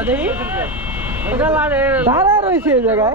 না দেখি এটা লারে ধারা রয়েছে এই জায়গায়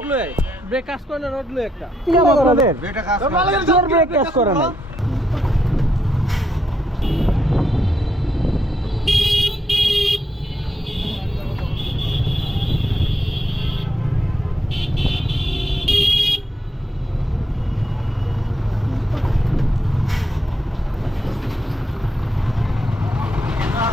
ব্রেক কাজ করে না রোড লয়ে একটা কি আপনাদের বেটা কাজ করে কিয়ার ব্রেক কাজ করে না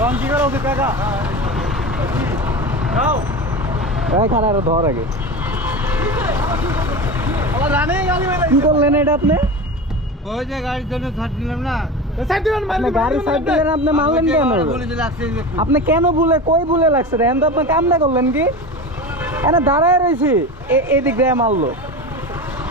রং কি করো কাকা যাও এই খানা আর ধর আগে আমার জানে গালি মেরে কি করলেন এটা আপনি ওই যে গাড়ির জন্য ছাড় দিলাম না সাইড দিবেন আপনি গাড়ি সাইড দিলেন আপনি মারলেন কেন বলেছিল অ্যাক্সিডেন্ট আপনি কেন ভুলে কই ভুলে লাগছে এখন তো আপনি কামটা করলেন কি এনে দাঁড়ায় রয়েছি এদিক দিয়ে মারলো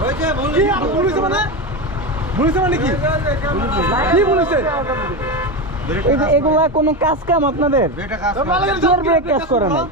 ওই যে ভুল কি আর পুলিশ মানে কি কি বলেছে এই যে এগুলা কোনো কাজ কাম আপনাদের বেটা কাজ কিয়ার ব্রেক কাজ করে না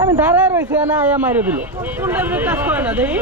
আমি দাঁড়ায় রয়েছি এনে আয়া মাইরে দিল কোনটা ব্রেক কাজ করে না দেখি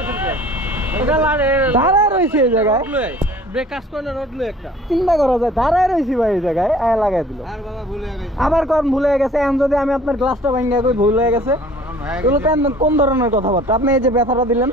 এটা লারে দাঁড়ায় রয়েছে এই জায়গায় ব্রেক কাজ করে না রোড লয়ে একটা চিন্তা করা যায় দাঁড়ায় রয়েছি ভাই এই জায়গায় আয়া লাগাই দিল আর বাবা ভুলে গেছে আবার কোন ভুলে গেছে এখন যদি আমি আপনার গ্লাসটা ভাঙিয়ে কই ভুল হয়ে গেছে এগুলো কেন কোন ধরনের কথাবার্তা আপনি এই যে ব্যথাটা দিলেন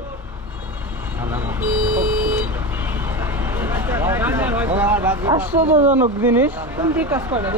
আশ্চর্যজনক জিনিস কোনটি কাজ করে না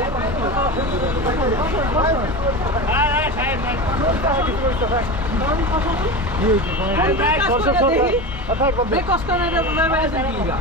ব্রেক কাজ করে না এটা বাইরে কি গা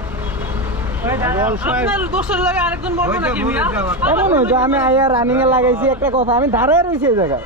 আপনার দোষের লাগে আরেকজন বলবো নাকি মিয়া এমন হয়তো আমি আয়া রানিং এ লাগাইছি একটা কথা আমি দাঁড়ায় রয়েছি এই জায়গায়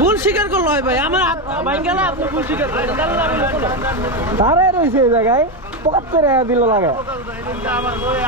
ভুল স্বীকার করলো হয় ভাই আমার হাত ভাঙ্গা না আপনি ভুল স্বীকার করেন তাহলে আমি লোক না দাঁড়ায় রয়েছে এই জায়গায় পকাত করে দিল লাগে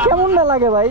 কেমনটা লাগে ভাই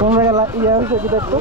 কোন জায়গায় ইয়ে হয়েছে কি দেখতো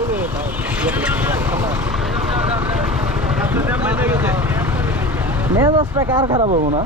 মেজাজটা কার খারাপ হবো না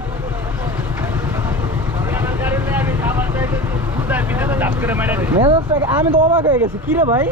মেজাজটা আমি তো অবাক হয়ে গেছি কিরে ভাই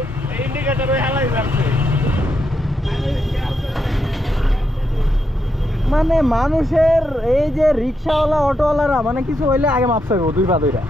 মানে মানুষের এই যে রিক্সাওয়ালা অটোওয়ালারা মানে কিছু হইলে আগে মাপতে হবে দুই পা দুইটা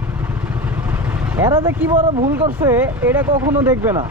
এরা যে কি বড় ভুল করছে এটা কখনো দেখবে না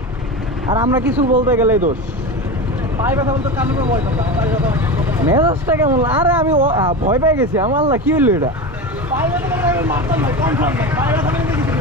আর আমরা কিছু বলতে গেলেই দোষ পাই ব্যথা বলতে কানে ভয় না মেজাজটা কেমন আরে আমি ভয় পেয়ে গেছি আমার আল্লাহ কি হইলো এটা পাই ব্যথা বলতে মারতাম ভাই কনফার্ম ভাই পাই ব্যথা বলতে কিছু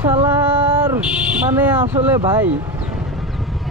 শালার মানে আসলে ভাই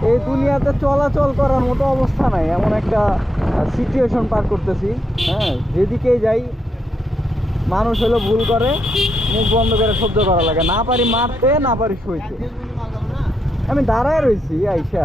এই দুনিয়াতে চলাচল করার মতো অবস্থা নাই এমন একটা সিচুয়েশন পার করতেছি হ্যাঁ যেদিকেই যাই মানুষ হলো ভুল করে মুখ বন্ধ করে সহ্য করা লাগে না পারি মারতে না পারি সইতে আমি দাঁড়ায় রয়েছি আইসা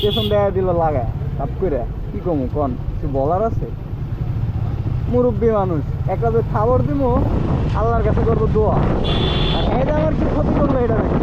পেছন দেয়া দিল লাগা তাপ করে কি কমু কন কিছু বলার আছে মুরব্বী মানুষ একটা যে খাবার দিব আল্লাহর কাছে করবো দোয়া আর এটা আমার কি ক্ষতি করলো এটা দেখি